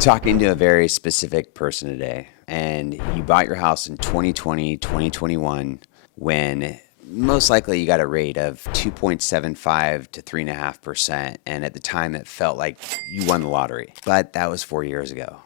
Talking to a very specific person today, and you bought your house in 2020, 2021, when most likely you got a rate of 2.75 to 3.5%. And at the time, it felt like you won the lottery. But that was 4 years ago.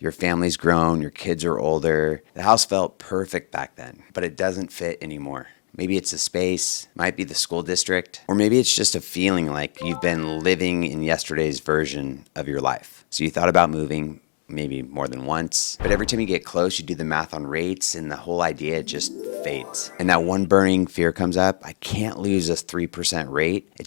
Your family's grown, your kids are older. The house felt perfect back then, but it doesn't fit anymore. Maybe it's the space, might be the school district, or maybe it's just a feeling like you've been living in yesterday's version of your life. So you thought about moving maybe more than once, but every time you get close, you do the math on rates and the whole idea just fades. And that one burning fear comes up. I can't lose a 3% rate. It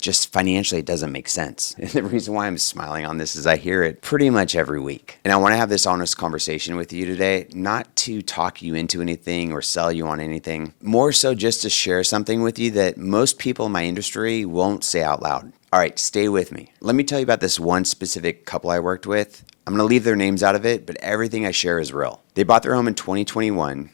just financially it doesn't make sense. And the reason why I'm smiling on this is I hear it pretty much every week. And I want to have this honest conversation with you today, not to talk you into anything or sell you on anything, more so just to share something with you that most people in my industry won't say out loud. All right, stay with me. Let me tell you about this one specific couple I worked with. I'm going to leave their names out of it, but everything I share is real. They bought their home in 2021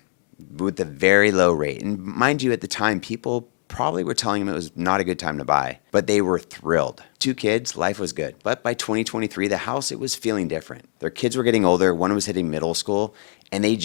with a very low rate. And mind you, at the time, people probably were telling them it was not a good time to buy, but they were thrilled. 2 kids, life was good. But by 2023, the house, it was feeling different. Their kids were getting older. One was hitting middle school, and they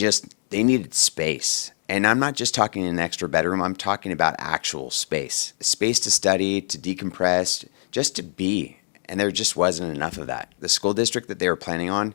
needed space. And I'm not just talking an extra bedroom. I'm talking about actual space. Space to study, to decompress, just to be. And there just wasn't enough of that. The school district that they were planning on,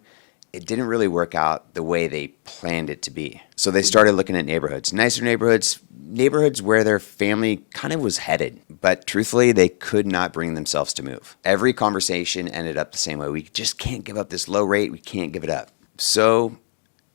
it didn't really work out the way they planned it to be. So they started looking at neighborhoods, nicer neighborhoods, neighborhoods where their family kind of was headed. But truthfully, they could not bring themselves to move. Every conversation ended up the same way. We just can't give up this low rate. We can't give it up. So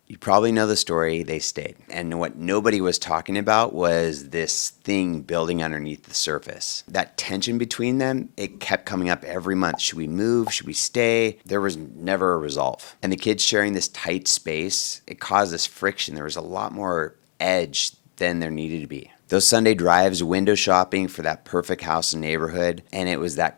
you probably know the story. They stayed. And what nobody was talking about was this thing building underneath the surface. That tension between them, it kept coming up every month. Should we move? Should we stay? There was never a resolve. And the kids sharing this tight space, it caused this friction. There was a lot more edge than there needed to be. Those Sunday drives, window shopping for that perfect house and neighborhood, and it was that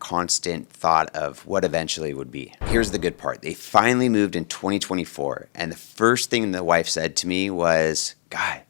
constant thought of what eventually would be. Here's the good part. They finally moved in 2024, and the first thing the wife said to me was, "Guy,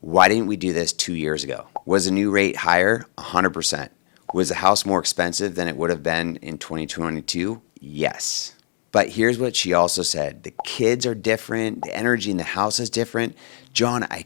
why didn't we do this 2 years ago?" Was the new rate higher? 100%. Was the house more expensive than it would have been in 2022? Yes. But here's what she also said. The kids are different. The energy in the house is different. John, I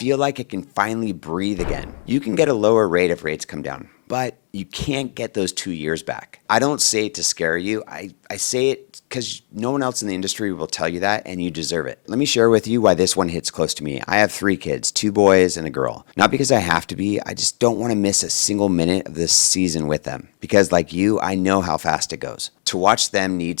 feel like I can finally breathe again. You can get a lower rate if rates come down, but you can't get those 2 years back. I don't say it to scare you. I say it because no one else in the industry will tell you that, and you deserve it. Let me share with you why this one hits close to me. I have 3 kids, 2 boys and a girl. Not because I have to be, I just don't want to miss a single minute of this season with them. Because like you, I know how fast it goes. To watch them need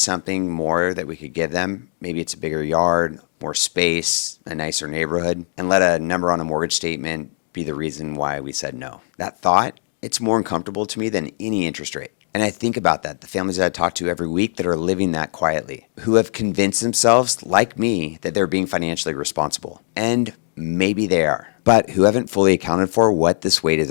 something more that we could give them, maybe it's a bigger yard, more space, a nicer neighborhood, and let a number on a mortgage statement be the reason why we said no. That thought, it's more uncomfortable to me than any interest rate. And I think about that, the families that I talk to every week that are living that quietly, who have convinced themselves, like me, that they're being financially responsible. And maybe they are, but who haven't fully accounted for what this weight is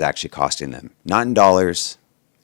actually costing them. Not in dollars,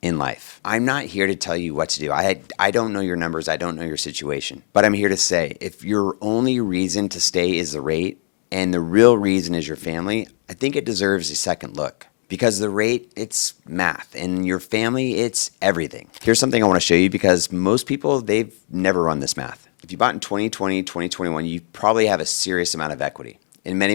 in life. I'm not here to tell you what to do. I don't know your numbers. I don't know your situation. But I'm here to say, if your only reason to stay is the rate and the real reason is your family, I think it deserves a second look. Because the rate, it's math, and your family, it's everything. Here's something I want to show you because most people, they've never run this math. If you bought in 2020, 2021, you probably have a serious amount of equity. In many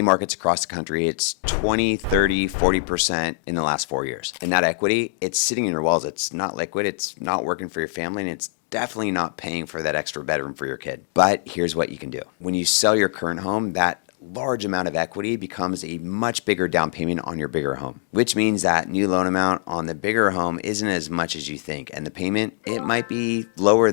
markets across the country, it's 20, 30, 40% in the last 4 years. And that equity, it's sitting in your walls. It's not liquid. It's not working for your family. And it's definitely not paying for that extra bedroom for your kid. But here's what you can do. When you sell your current home, that large amount of equity becomes a much bigger down payment on your bigger home, which means that new loan amount on the bigger home isn't as much as you think. And the payment, it might be lower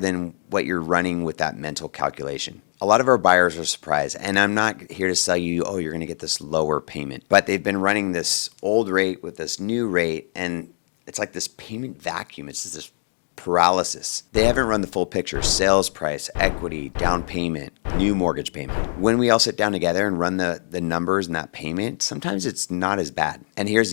than what you're running with that mental calculation. A lot of our buyers are surprised, and I'm not here to sell you, oh, you're going to get this lower payment. But they've been running this old rate with this new rate, and it's like this payment vacuum. It's just this paralysis. They haven't run the full picture: sales price, equity, down payment, new mortgage payment. When we all sit down together and run the numbers and that payment, sometimes it's not as bad. And here's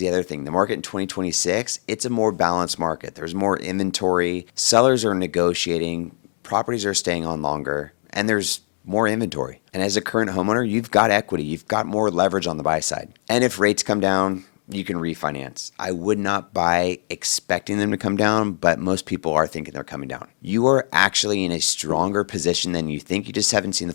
the other thing. The market in 2026, it's a more balanced market. There's more inventory. Sellers are negotiating. Properties are staying on longer. And there's more inventory. And as a current homeowner, you've got equity. You've got more leverage on the buy side. And if rates come down, you can refinance. I would not buy expecting them to come down, but most people are thinking they're coming down. You are actually in a stronger position than you think. You just haven't seen the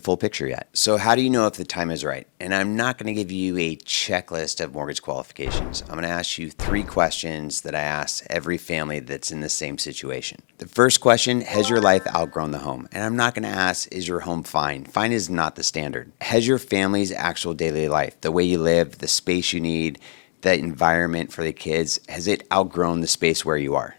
full picture yet. So how do you know if the time is right? And I'm not going to give you a checklist of mortgage qualifications. I'm going to ask you 3 questions that I ask every family that's in the same situation. The first question, has your life outgrown the home? And I'm not going to ask, is your home fine? Fine is not the standard. Has your family's actual daily life, the way you live, the space you need, the environment for the kids, has it outgrown the space where you are?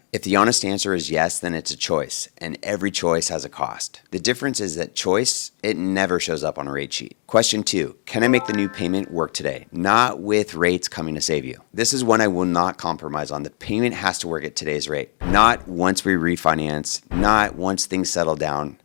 If the honest answer is yes, then it's a choice, and every choice has a cost. The difference is that choice, it never shows up on a rate sheet. Question 2, can I make the new payment work today? Not with rates coming to save you. This is one I will not compromise on. The payment has to work at today's rate, not once we refinance, not once things settle down,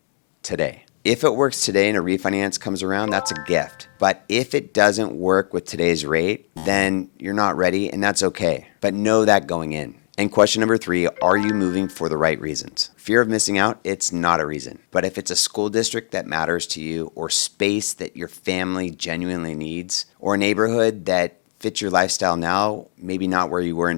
today. If it works today and a refinance comes around, that's a gift. But if it doesn't work with today's rate, then you're not ready, and that's okay. But know that going in. And question number 3, are you moving for the right reasons? Fear of missing out, it's not a reason. But if it's a school district that matters to you, or space that your family genuinely needs, or a neighborhood that fits your lifestyle now, maybe not where you were in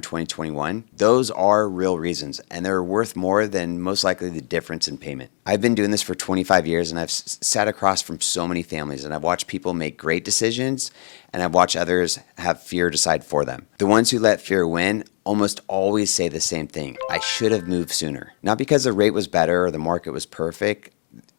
2021, those are real reasons, and they're worth more than most likely the difference in payment. I've been doing this for 25 years, and I've sat across from so many families, and I've watched people make great decisions, and I've watched others have fear decide for them. The ones who let fear win almost always say the same thing: I should have moved sooner. Not because the rate was better or the market was perfect,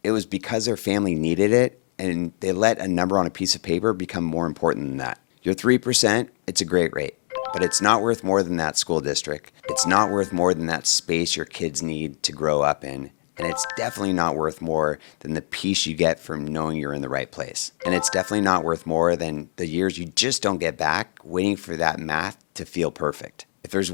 it was because their family needed it, and they let a number on a piece of paper become more important than that. Your 3%, it's a great rate, but it's not worth more than that school district. It's not worth more than that space your kids need to grow up in. And it's definitely not worth more than the peace you get from knowing you're in the right place. And it's definitely not worth more than the years you just don't get back waiting for that math to feel perfect. If there's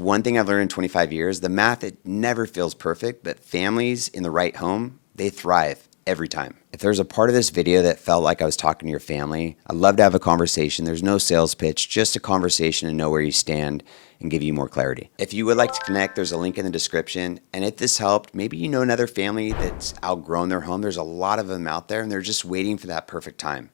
one thing I've learned in 25 years, the math, it never feels perfect, but families in the right home, they thrive every time. If there's a part of this video that felt like I was talking to your family, I'd love to have a conversation. There's no sales pitch, just a conversation and know where you stand and give you more clarity. If you would like to connect, there's a link in the description. And if this helped, maybe you know another family that's outgrown their home. There's a lot of them out there, and they're just waiting for that perfect time.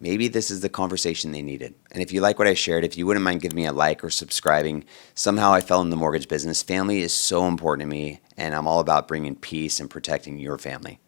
Maybe this is the conversation they needed. And if you like what I shared, if you wouldn't mind giving me a like or subscribing. Somehow I fell in the mortgage business. Family is so important to me, and I'm all about bringing peace and protecting your family.